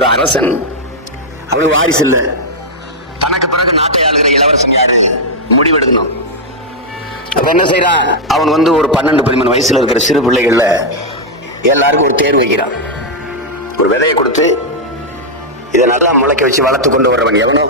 ஒரு அரசன், அவனுக்கு வாரிசு இல்ல, தனக்கு பிறகு நாட்டை ஆளுகிற இளவரசன் யாரு முடிவெடுக்கணும். அப்ப என்ன செய்யறான், அவன் ஒரு 12-13 வயசுல இருக்கிற சிறு பிள்ளைகள்ல எல்லாருக்கும் ஒரு தேர்வு வைக்கிறான். ஒரு விதையை கொடுத்து இதை நல்லா முளைக்க வச்சு வளர்த்து கொண்டு வரவன் எவனோ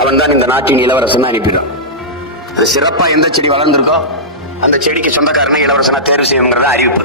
அவன் தான் இந்த நாட்டின் இளவரசன் அனுப்பிடும். அது சிறப்பா எந்த செடி வளர்ந்துருக்கோ அந்த செடிக்கு சொந்தக்காரனை இளவரசனா தேர்வு செய்யணுங்கிறத அறிவிப்பு.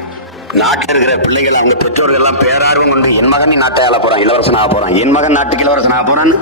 நாட்டில் இருக்கிற பிள்ளைகள் அவங்க பெற்றோர்கள் எல்லாம் பேரார்வம் கொண்டு, என் மகன் நாட்டை ஆள போறான், இளவரசன் ஆக போறான், என் மகன் நாட்டுக்கு இளவரசன் ஆக போறான்னு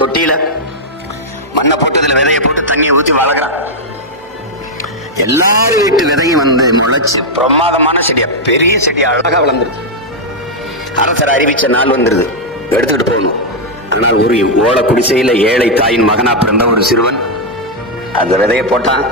தொட்டியில மண்ணை போட்டதுல விதையை போட்டு தண்ணியை ஊற்றி வளர்க்குறான். எல்லாரும் வீட்டு விதையும் முளைச்சு பிரமாதமான செடியா, பெரிய செடியா அழகா வளர்ந்துருது. அரசர் அறிவிச்ச நாள் வந்துருது, எடுத்துக்கிட்டு போகணும். ஆனால் ஒரு ஓலை குடிசையில ஏழை தாயின் மகனா பிறந்த ஒரு சிறுவன் அந்த விதையை போட்டான்,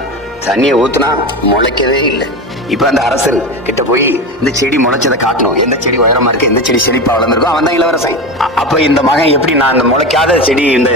தண்ணியை ஊத்துனா முளைக்கவே இல்லை. இப்ப அந்த அரசர் கிட்ட போய் இந்த செடி முளைச்சதை காட்டணும், எந்த செடி உயரமா இருக்கு, எந்த செடி செழிப்பா வளர்ந்துருக்கோ அவன் தான் இளவரசன். அப்ப இந்த மகன் எப்படி, நான் இந்த முளைக்காத செடி இந்த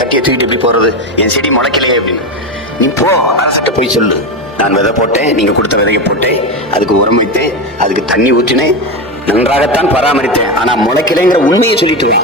சட்டியை தூக்கிட்டு எப்படி போறது, என் செடி முளைக்கலையே அப்படின்னு. நீ போ அரசர்கிட்ட போய் சொல்லு, நான் விதை போட்டேன், நீங்க கொடுத்த விதையை போட்டேன், அதுக்கு உரம் வைத்தேன், அதுக்கு தண்ணி ஊற்றினேன், நன்றாகத்தான் பராமரித்தேன், ஆனா முளைக்கலைங்கிற உண்மையை சொல்லிட்டு வை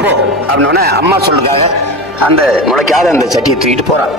போ அப்படின்னா அம்மா சொல்றதுக்காக அந்த முளைக்காத அந்த சட்டியை தூக்கிட்டு போறான்.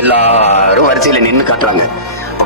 எல்லாரும் வரிசையில நின்று காட்டுறாங்க.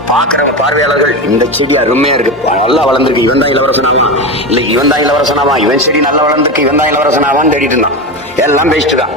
பாக்குறவங்க பார்வையாளர்கள், இந்த செடி அருமையா இருக்கு, நல்லா வளர்ந்துருக்கு, இவன் தான் இளவரசனாவான், இல்ல இவன் தான் இளவரசனாவான், இவன் செடி நல்லா வளர்ந்துருக்கு, இவன் தான் இளவரசனாவான்னு தேடிட்டு இருந்தான். எல்லாம் பேசிட்டு இருக்கான்.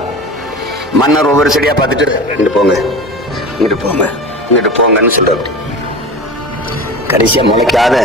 மன்னர் ஒவ்வொரு செடியா பார்த்துட்டு, இங்கிட்டு போங்க, இங்கிட்டு போங்க, இங்கிட்டு போங்கன்னு சொல்றாரு. கடைசியா முளைக்காத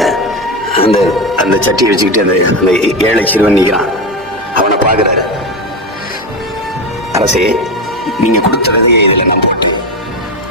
அந்த அந்த சட்டியை வச்சுக்கிட்டு அந்த ஏழை சிறுவன் நிற்கிறான். அவனை பார்க்கிறாரு. அரசே, நீங்க கொடுத்த விதையை இதுல நான் போட்டு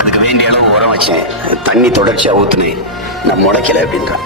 அதுக்கு வேண்டிய அளவு உரம் வச்சேன், தண்ணி தொடர்ச்சியா ஊத்துனேன், நான் முளைக்கல அப்படின்றான்.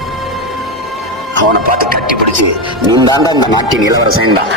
அவனை பார்த்து கட்டி பிடிச்சு, நீ தான் இந்த நாட்டின் இளவரசன் தான்,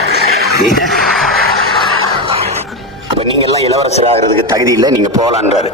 அப்ப நீங்க எல்லாம் இளவரசர் ஆகிறதுக்கு தகுதி இல்லை, நீங்க போகலான்றாரு.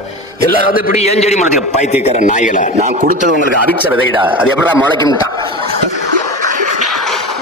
எல்லாரும் இப்படி ஏன் செடி முளைக்க, பைத்தியக்கார நாய்களை, நான் கொடுத்தது உங்களுக்கு அவிச்ச விதைடா, அது எப்படா முளைக்கும்ட்டான்.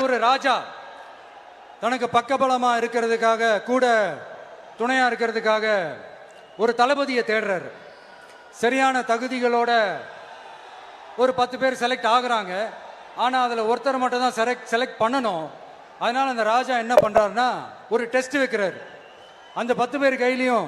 ஒரு ராஜா தனக்கு பக்கபலமா இருக்கிறதுக்காக, கூட துணையா இருக்கிறதுக்காக ஒரு தளபதியை தேடுறாரு. சரியான தகுதிகளோட ஒரு 10 பேர் செலக்ட் ஆகுறாங்க. ஆனா அதுல ஒருத்தர் மட்டும் தான் செலக்ட் பண்ணணும். அதனால அந்த ராஜா என்ன பண்றாருன்னா ஒரு டெஸ்ட் வைக்கிறாரு. அந்த 10 பேர் கையிலையும்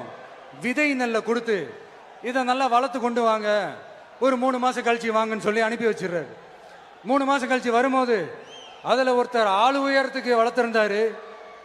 விதை நெல்லை கொடுத்து, இதை நல்லா வளர்த்து கொண்டு வாங்க, ஒரு 3 மாசம் கழிச்சு வாங்கன்னு சொல்லி அனுப்பி வச்சிடுறாரு. 3 மாசம் கழிச்சு வரும்போது அதுல ஒருத்தர் ஆள் உயரத்துக்கு வளர்த்திருந்தாரு,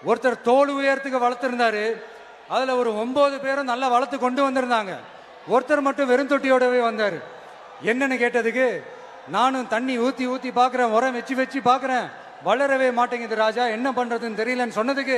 ஒருத்தர் தோல் உயரத்துக்கு வளர்த்திருந்தாரு. அதுல ஒரு 9 பேரும் நல்லா வளர்த்து கொண்டு வந்திருந்தாங்க. ஒருத்தர் மட்டும் வெறும் தொட்டியோடவே வந்தாரு. என்னன்னு கேட்டதுக்கு, நானும் தண்ணி ஊத்தி ஊத்தி பாக்குறேன், உரம் வச்சு வச்சு பாக்குறேன், வளரவே மாட்டேங்குது ராஜா, என்ன பண்றதுன்னு தெரியலன்னு சொன்னதுக்கு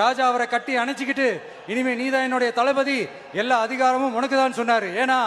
ராஜா அவரை கட்டி அணைச்சிக்கிட்டு, இனிமே நீதான் என்னுடைய தளபதி, எல்லா அதிகாரமும் உனக்கு தான் சொன்னாரு. ஏன்னா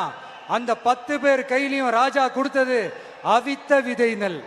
அந்த 10 பேர் கையிலையும் ராஜா கொடுத்தது அவித்த விதை நெல்,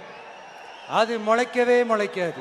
அது முளைக்கவே முளைக்காது.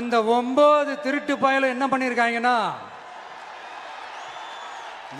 அந்த 9 திருட்டு பயலும் என்ன பண்ணிருக்காங்கன்னா,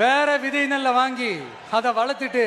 வேற விதை நெல்லை வாங்கி அதை வளர்த்துட்டு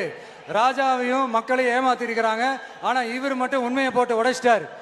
ராஜாவையும் மக்களையும் ஏமாத்திருக்கிறாங்க. ஆனா இவர் மட்டும் உண்மையை போட்டு உடைச்சிட்டார்.